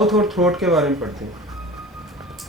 Mouth और throat के बारे में पढ़ते हैं।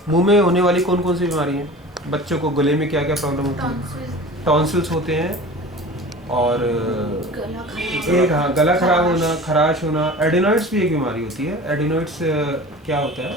मुंह में होने वाली कौन कौन सी बीमारी हैं? बच्चों को गले में क्या क्या प्रॉब्लम होती है? टॉन्सिल्स होते हैं और गला खराब होना, खराश होना। एडिनॉइड्स भी एक बीमारी होती है। एडिनॉइड्स क्या होता है?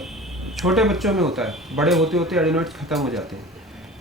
छोटे बच्चों में होता है, बड़े होते होते एडिनॉइड्स खत्म हो जाते हैं।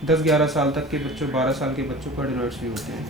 10-11 साल तक के बच्चों, 12 साल के बच्चों को एडिनॉइड्स भी होते हैं।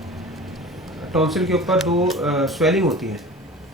टॉन्सिल के ऊपर दो स्वेलिंग होती है,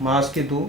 मांस के दो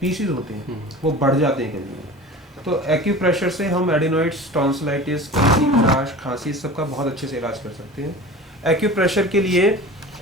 पीसेस होते हैं, वो बढ़ जाते हैं कभी। तो एक्यूप्रेशर से हम एडिनॉइड्स, टॉन्सिलाइटिस, खराश, खांसी सबका बहुत अच्छे से इलाज कर सकते हैं।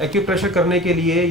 एक्यूप्रेशर करने के लिए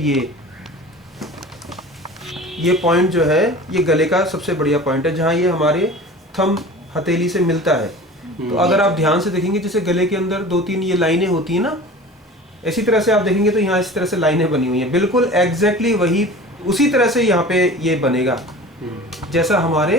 ये पॉइंट जो है, ये गले का सबसे बढ़िया पॉइंट है, जहाँ ये हमारे थंब हथेली से मिलता है। तो अगर आप ध्यान से देखेंगे, जैसे गले के अंदर 2-3 ये लाइनें होती हैं ना, इसी तरह से आप देखेंगे तो यहाँ इस तरह से लाइनें बनी हुई हैं, बिल्कुल एग्जैक्टली वही उसी तरह से यहाँ पे ये बनेगा, जैसा हमारे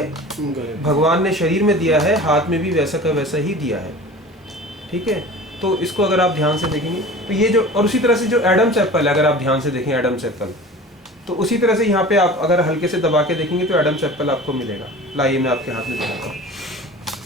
भगवान ने शरीर में दिया है, हाथ में भी वैसा का वैसा ही दिया है। ठीक है, तो इसको अगर आप ध्यान से देखेंगे तो ये जो, और उसी तरह से जो एडम्स एप्पल है, अगर आप ध्यान से देखें एडम्स एप्पल, तो उसी तरह से यहाँ पे आप अगर हल्के से दबा के देखेंगे तो एडम्स एप्पल आपको मिलेगा। लाइए मैं आपके हाथ में दिखाता हूँ।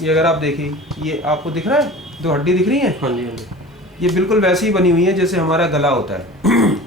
ये अगर आप देखिए, ये आपको दिख रहा है, दो हड्डी दिख रही है। हाँ जी, हाँ जी। ये बिल्कुल वैसी ही बनी हुई है जैसे हमारा गला होता है।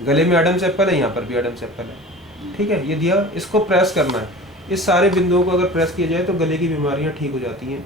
गले में एडम्स एप्पल है, यहाँ पर भी एडम्स एप्पल है। ठीक है, ये दिया, इसको प्रेस करना है। इस सारे बिंदुओं को अगर प्रेस किया जाए तो गले की बीमारियाँ ठीक हो जाती हैं।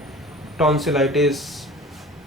टॉन्सिलाइटिस,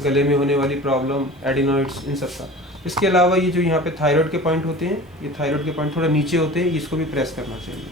गले में होने वाली प्रॉब्लम, एडिनॉइड्स, इन सब का। इसके अलावा ये जो यहाँ पे थायराइड के पॉइंट होते हैं, ये थायराइड के पॉइंट थोड़ा नीचे होते हैं, इसको भी प्रेस करना चाहिए।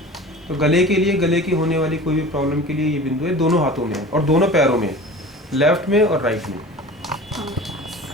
तो गले के लिए, गले की होने वाली कोई भी प्रॉब्लम के लिए ये बिंदु है, दोनों हाथों में है और दोनों पैरों में है, लेफ्ट में और राइट में।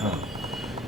हाँ,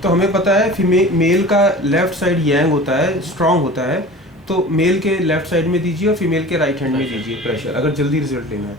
तो हमें पता है मेल का लेफ्ट साइड यांग होता है, स्ट्रांग होता है, तो मेल के लेफ्ट साइड में दीजिए और फीमेल के राइट हैंड में दीजिए प्रेशर, अगर जल्दी रिजल्ट लेना है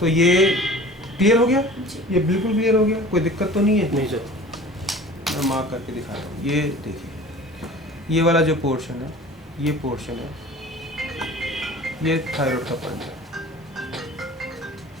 तो ये क्लियर हो गया? ये बिल्कुल क्लियर हो गया, कोई दिक्कत तो नहीं है? नहीं सर। मैं मार्क करके दिखा रहा हूँ। ये देखिए, ये वाला जो पोर्शन है, ये पोर्शन है, ये थायराइड का पॉइंट है।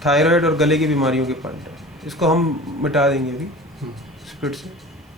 थायराइड और गले की बीमारियों के पॉइंट है, इसको हम मिटा देंगे अभी स्पिरिट से।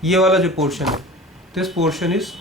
ये वाला जो पोर्शन है, this portion is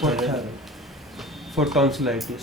for thyroid, for tonsillitis,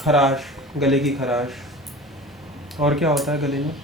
खराश, गले की खराश। और क्या होता है गले में?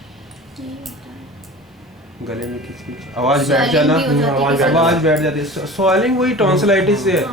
गले में किच-किच, आवाज बैठ जाना, आवाज बैठ जाती है। स्वेलिंग वही टॉन्सिलाइटिस से है।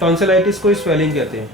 टॉन्सिलाइटिस को स्वेलिंग कहते हैं।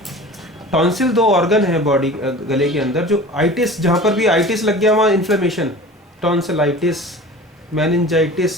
टॉन्सिल दो ऑर्गन है बॉडी, गले के अंदर, जो आइटिस, जहाँ पर भी आइटिस लग गया वहाँ इन्फ्लेमेशन, टॉन्सिलाइटिस, मेनिंजाइटिस,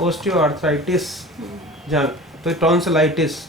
ऑस्टियोआर्थराइटिस, जहाँ तो टॉन्सिलाइटिस।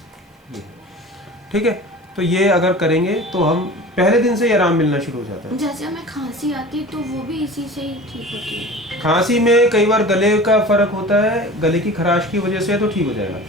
ठीक है, तो ये अगर करेंगे तो हम पहले दिन से ही आराम मिलना शुरू हो जाता है। जैसे हमें खांसी आती है तो वो भी इसी से ही ठीक होती है। खांसी में कई बार गले का फर्क होता है, गले की खराश की वजह से तो ठीक हो जाएगा।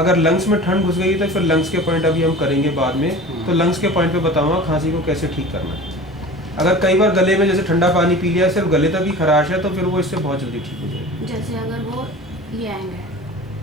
अगर लंग्स में ठंड घुस गई तो फिर लंग्स के पॉइंट अभी हम करेंगे बाद में, तो लंग्स के पॉइंट पे बताऊंगा खांसी को कैसे ठीक करना है। अगर कई बार गले में जैसे ठंडा पानी पी लिया, सिर्फ गले तक ही खराश है, तो फिर वो इससे बहुत जल्दी ठीक हो जाएगी। जैसे अगर वो यांग है,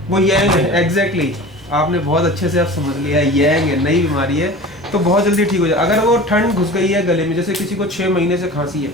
वो यांग है, एग्जैक्टली, आपने बहुत अच्छे से आप समझ लिया, यांग है, नई बीमारी है, तो बहुत जल्दी ठीक हो जाए। अगर वो ठंड घुस गई है गले में, जैसे किसी को 6 महीने से खांसी है,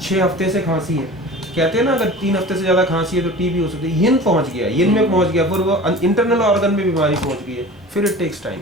6 हफ्ते से खांसी है, कहते हैं ना अगर 3 हफ्ते से ज़्यादा खांसी है तो टीबी हो सकती है। यिन पहुंच गया, यिन में पहुंच गया, फिर वो इंटरनल ऑर्गन में बीमारी पहुंच गई है, फिर it takes time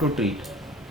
to treat.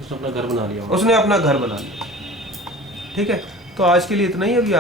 उसने अपना घर बना लिया। उसने अपना घर बना लिया। ठीक है, तो आज के लिए इतना ही। अभी